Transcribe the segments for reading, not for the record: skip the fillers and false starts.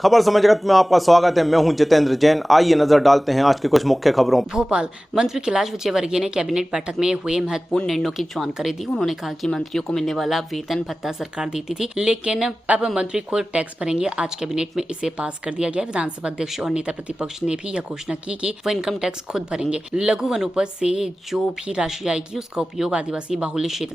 खबर समय जगत में आपका स्वागत है। मैं हूं जितेंद्र जैन। आइए नजर डालते हैं आज की कुछ मुख्य खबरों। भोपाल मंत्री कैलाश विजयवर्गीय ने कैबिनेट बैठक में हुए महत्वपूर्ण निर्णयों की जानकारी दी। उन्होंने कहा कि मंत्रियों को मिलने वाला वेतन भत्ता सरकार देती थी, लेकिन अब मंत्री खुद टैक्स भरेंगे। आज कैबिनेट में इसे पास कर दिया गया। विधानसभा अध्यक्ष और नेता प्रतिपक्ष ने भी यह घोषणा की कि वो इनकम टैक्स खुद भरेंगे। लघु वनोपज से जो भी राशि आएगी उसका उपयोग आदिवासी बाहुल्य क्षेत्र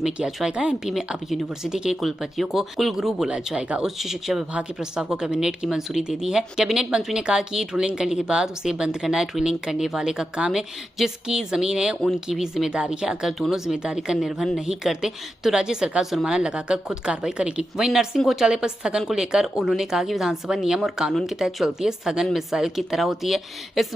में किया जाएगा। एमपी में अब यूनिवर्सिटी के कुलपतियों को कुलगुरु बोला जाएगा। उच्च शिक्षा विभाग के प्रस्ताव को कैबिनेट की मंजूरी दे दी है। कैबिनेट मंत्री ने कहा कि ड्रिलिंग करने के बाद उसे बंद करना ड्रिलिंग करने वाले का काम है, जिसकी जमीन है उनकी भी जिम्मेदारी है। अगर दोनों जिम्मेदारी का निर्वहन नहीं करते तो राज्य सरकार जुर्माना लगाकर खुद कार्रवाई करेगी। वहीं नर्सिंग घोटाले पर स्थगन को लेकर उन्होंने कहा कि विधानसभा नियम और कानून के तहत चलती है, स्थगन मिसाइल की तरह होती है। इस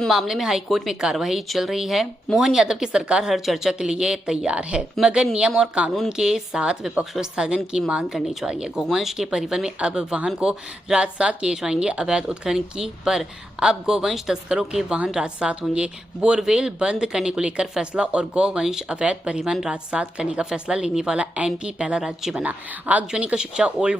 मामले में हाईकोर्ट में कार्रवाई चल रही है। मोहन यादव की सरकार हर चर्चा के लिए तैयार है, मगर नियम और कानून के साथ विपक्ष को स्थगन की मांग करनी चाहिए। गोवंश के परिवहन में अब वाहन को राजसात किए जाएंगे। अवैध उत्खनन की पर अब गोवंश तस्करों के वाहन राजसात होंगे। बोरवेल बंद करने को लेकर फैसला और गोवंश अवैध परिवहन राजसात करने का फैसला लेने वाला एमपी पहला राज्य बना। आगजनी का शिक्षा ओल्ड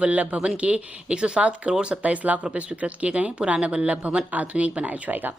वल्लभ भवन के 107 करोड़ 27 लाख रुपए स्वीकृत किए गए हैं। पुराना वल्लभ भवन आधुनिक बनाया जाएगा।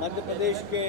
मध्य प्रदेश के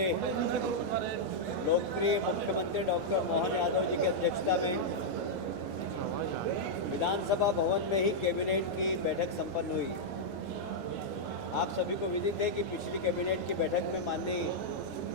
लोकप्रिय मुख्यमंत्री डॉक्टर मोहन यादव जी की अध्यक्षता में विधानसभा भवन में ही कैबिनेट की बैठक संपन्न हुई। आप सभी को विदित है कि पिछली कैबिनेट की बैठक में माननीय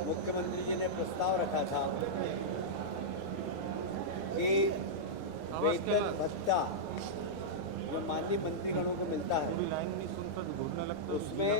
मुख्यमंत्री जी ने प्रस्ताव रखा था कि वेतन भत्ता जो माननीय मंत्रीगणों को मिलता है उसमें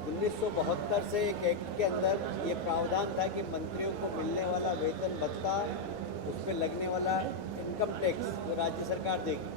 1972 से एक एक्ट के अंदर ये प्रावधान था कि मंत्रियों को मिलने वाला वेतन भत्ता, उस पर लगने वाला इनकम टैक्स वो राज्य सरकार देगी।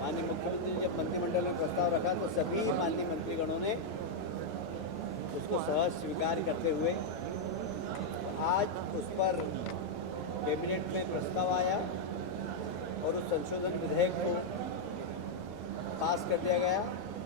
माननीय मुख्यमंत्री ने जब मंत्रिमंडल में प्रस्ताव रखा तो सभी माननीय मंत्रीगणों ने उसको सहज स्वीकार करते हुए आज उस पर कैबिनेट में प्रस्ताव आया और उस संशोधन विधेयक को पास कर दिया गया।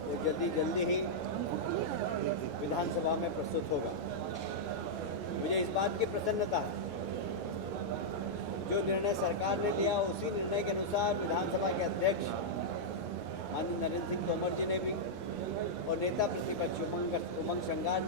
वो जल्दी ही विधानसभा में प्रस्तुत होगा। मुझे इस बात की प्रसन्नता है, जो निर्णय सरकार ने लिया उसी निर्णय के अनुसार विधानसभा के अध्यक्ष माननीय नरेंद्र सिंह तोमर जी ने भी और नेता प्रतिपक्ष उमंग शंगार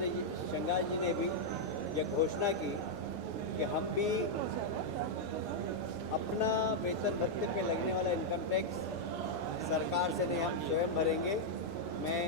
जी ने भी यह घोषणा की कि हम भी अपना वेतन भत्ते पे लगने वाला इनकम टैक्स सरकार से नहीं, हम स्वयं भरेंगे। मैं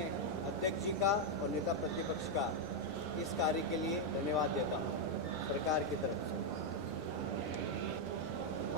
अध्यक्ष जी का और नेता प्रतिपक्ष का इस कार्य के लिए धन्यवाद देता हूँ सरकार की तरफ से।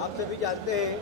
आप सभी जानते हैं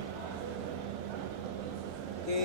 कि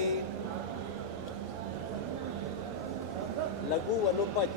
लघु वनोपज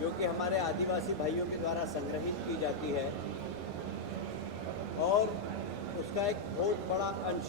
जो कि हमारे आदिवासी भाइयों के द्वारा संग्रहित की जाती है और उसका एक बहुत बड़ा अंश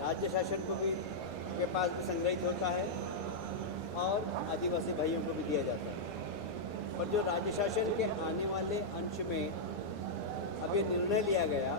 राज्य शासन को भी के पास भी संग्रहित होता है और आदिवासी भाइयों को भी दिया जाता है। और जो राज्य शासन के आने वाले अंश में अभी निर्णय लिया गया,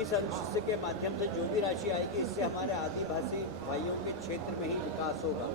इस अंश के माध्यम से जो भी राशि आएगी इससे हमारे आदिवासी भाइयों के क्षेत्र में ही विकास होगा।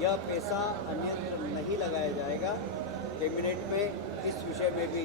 यह पैसा अन्यत्र नहीं लगाया जाएगा। कैबिनेट में इस विषय में भी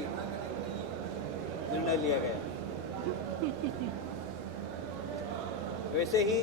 निर्णय लिया गया। वैसे ही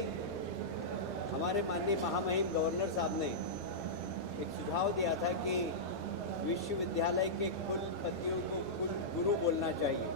हमारे माननीय महामहिम गवर्नर साहब ने एक सुझाव दिया था कि विश्वविद्यालय के कुलपतियों को कुल गुरु बोलना चाहिए।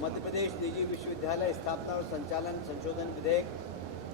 मध्य प्रदेश निजी विश्वविद्यालय स्थापना और संचालन संशोधन विधेयक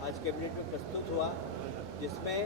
आज कैबिनेट में प्रस्तुत हुआ, जिसमें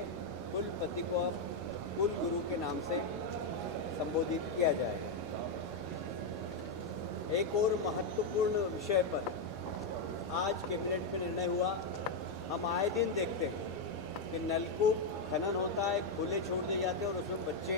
कुलपति को कुल गुरु के नाम से संबोधित किया जाएगा। एक और महत्वपूर्ण विषय पर आज कैबिनेट में निर्णय हुआ। हम आए दिन देखते हैं कि नलकूप खनन होता है, खुले छोड़ दिए जाते हैं और उसमें बच्चे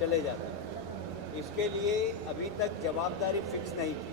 चले जाते हैं। इसके लिए अभी तक जवाबदारी फिक्स नहीं थी।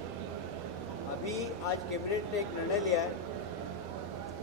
अभी आज कैबिनेट ने एक निर्णय लिया है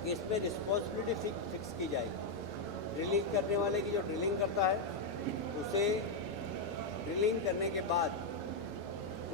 कि इस पर रिस्पॉन्सिबिलिटी फिक्स की जाएगी। ड्रिलिंग करने वाले की जो ड्रिलिंग करता है उसे ड्रिलिंग करने के बाद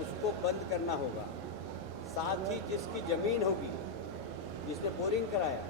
उसको बंद करना होगा। साथ ही जिसकी ज़मीन होगी, जिसने बोरिंग कराया,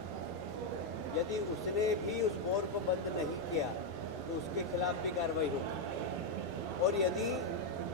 यदि उसने भी उस बोर को बंद नहीं किया तो उसके खिलाफ भी कार्रवाई होगी। और यदि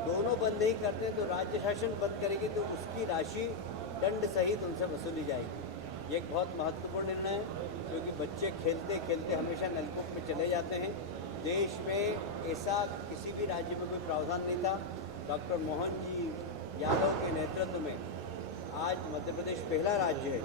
दोनों बंद नहीं करते तो राज्य शासन बंद करेगी तो उसकी राशि दंड सहित उनसे वसूली जाएगी। ये एक बहुत महत्वपूर्ण निर्णय है, क्योंकि बच्चे खेलते खेलते हमेशा नलकूप में चले जाते हैं। देश में ऐसा किसी भी राज्य में कोई प्रावधान नहीं था। डॉक्टर मोहन जी यादव के नेतृत्व में आज मध्य प्रदेश पहला राज्य है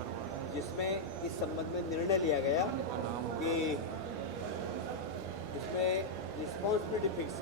जिसमें इस संबंध में निर्णय लिया गया कि इसमें रिस्पॉन्सिबिलिटी फिक्स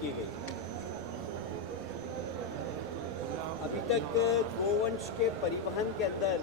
की गई। अभी तक गोवंश के परिवहन के अंदर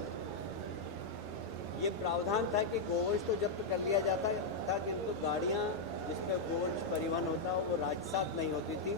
ये प्रावधान था कि गोवंश तो जब्त कर लिया जाता था, किंतु गाड़ियाँ जिसमें गोवंश परिवहन होता वो राजसात नहीं होती थी,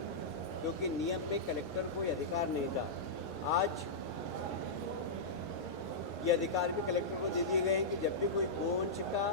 क्योंकि नियम पे कलेक्टर को ये अधिकार नहीं था। आज ये अधिकार भी कलेक्टर को दे दिए गए हैं कि जब भी कोई गोवंश का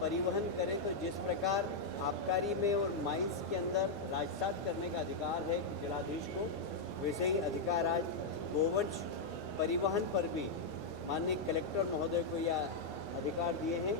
परिवहन करे तो जिस प्रकार आबकारी में और माइंस के अंदर राजसात करने का अधिकार है जिलाधीश को, वैसे ही अधिकार आज गोवंश परिवहन पर भी माननीय कलेक्टर महोदय को यह अधिकार दिए हैं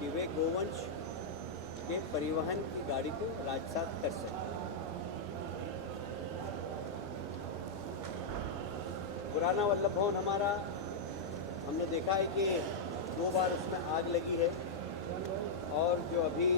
कि वे गोवंश के परिवहन की गाड़ी को राजसात कर सकें। पुराना वल्लभ भवन हमारा, हमने देखा है कि 2 बार उसमें आग लगी है, और जो अभी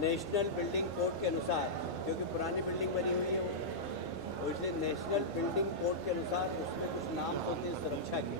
नेशनल बिल्डिंग कोड के अनुसार, क्योंकि पुरानी बिल्डिंग बनी हुई है वो, इसलिए नेशनल बिल्डिंग कोड के अनुसार उसमें कुछ नाम होते हैं सुरक्षा के।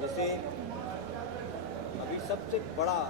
जैसे अभी सबसे बड़ा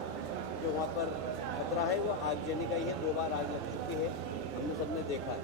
जो वहाँ पर खतरा है वो आगजनी का ही है। 2 बार आग लग चुकी है, हमने सबने देखा है,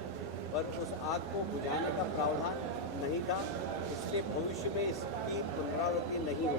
पर उस आग को बुझाने का प्रावधान नहीं था, इसलिए भविष्य में इसकी पुनरावृत्ति नहीं हो।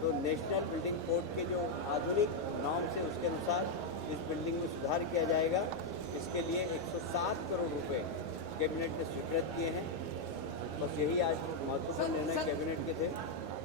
तो नेशनल बिल्डिंग कोड के जो आधुनिक नॉर्म्स है उसके अनुसार इस बिल्डिंग में सुधार किया जाएगा। इसके लिए 107 करोड़ रुपए कैबिनेट ने स्वीकृत किए हैं। बस यही आज महत्वपूर्ण निर्णय कैबिनेट के थे।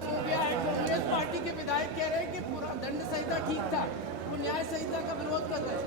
कांग्रेस पार्टी के विधायक कह रहे हैं कि पूरा दंड संहिता ठीक था, वो न्याय संहिता का विरोध कर रहे हैं।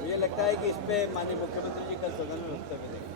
मुझे लगता है कि इस पे माननीय मुख्यमंत्री जी कल सदन में वक्तव्य देंगे।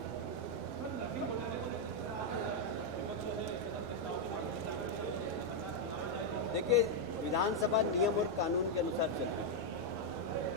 देखिए, विधानसभा नियम और कानून के अनुसार चलती है।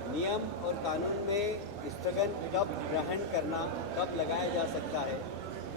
नियम और कानून में स्थगन कब ग्रहण करना, कब लगाया जा सकता है,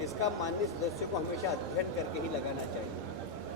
इसका माननीय सदस्यों को हमेशा अध्ययन करके ही लगाना चाहिए।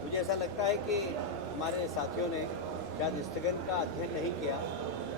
मुझे ऐसा लगता है कि हमारे साथियों ने शायद स्थगन का अध्ययन नहीं किया।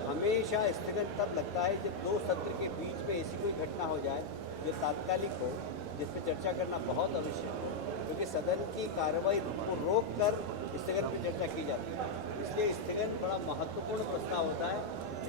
हमेशा स्थगन तब लगता है जब 2 सत्र के बीच में ऐसी कोई घटना हो जाए जो तात्कालिक हो, जिस पर चर्चा करना बहुत आवश्यक है, क्योंकि सदन की कार्रवाई को रोक कर स्थगन पर चर्चा की जाती है। इसलिए स्थगन बड़ा महत्वपूर्ण प्रस्ताव होता है।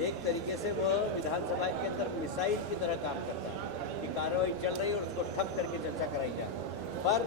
एक तरीके से वह विधानसभा के अंदर मिसाइल की तरह काम करता है कि कार्रवाई चल रही है और उसको ठप करके चर्चा कराई जाए। पर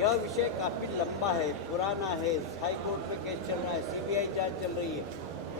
यह विषय काफ़ी लंबा है, पुराना है, हाई कोर्ट में केस चल रहा है, CBI जांच चल रही है।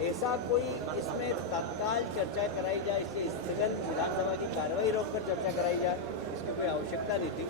ऐसा कोई इसमें तत्काल चर्चा कराई जाए, इसलिए स्थगन विधानसभा की कार्रवाई रोककर चर्चा कराई जाए, इसकी कोई आवश्यकता नहीं थी।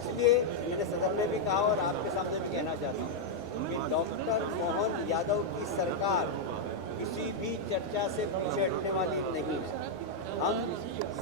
इसलिए मैंने सदन में भी कहा और आपके सामने भी कहना चाहता हूँ कि डॉक्टर मोहन यादव की सरकार किसी भी चर्चा से पीछे हटने वाली नहीं। हम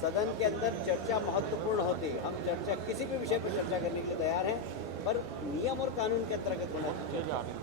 सदन के अंदर चर्चा महत्वपूर्ण होती है, हम चर्चा किसी भी विषय पर चर्चा करने के लिए तैयार हैं, पर नियम और कानून के अंतर्गत होना चाहिए।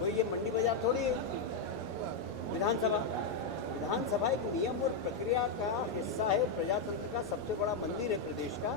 कोई ये मंडी बाजार थोड़ी है। विधानसभा एक नियम और प्रक्रिया का हिस्सा है, प्रजातंत्र का सबसे बड़ा मंदिर है प्रदेश का।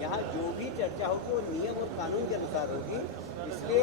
यहाँ जो भी चर्चा होगी वो नियम और कानून के अनुसार होगी। इसलिए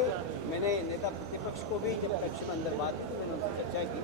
मैंने नेता प्रतिपक्ष को भी जब कक्ष में अंदर बात की तो मैंने उनसे चर्चा की।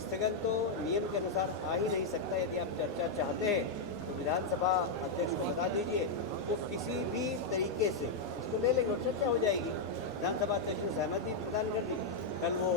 स्थगन तो नियम के अनुसार आ ही नहीं सकता। यदि आप चर्चा चाहते हैं तो विधानसभा अध्यक्ष को बता दीजिए, तो किसी भी तरीके से इसको ले लेंगे और चर्चा हो जाएगी। विधानसभा अध्यक्ष ने सहमति प्रदान कर दी, कल वो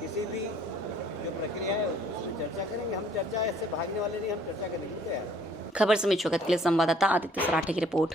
किसी भी जो प्रक्रिया है उसमें चर्चा करेंगे। हम चर्चा ऐसे भागने वाले नहीं, हम चर्चा करने के लिए तैयार हैं। खबर समेत जगत के लिए संवाददाता आदित्य सराठे की report.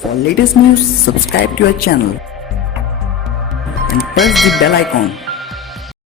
For latest news, subscribe to our channel and press the bell icon.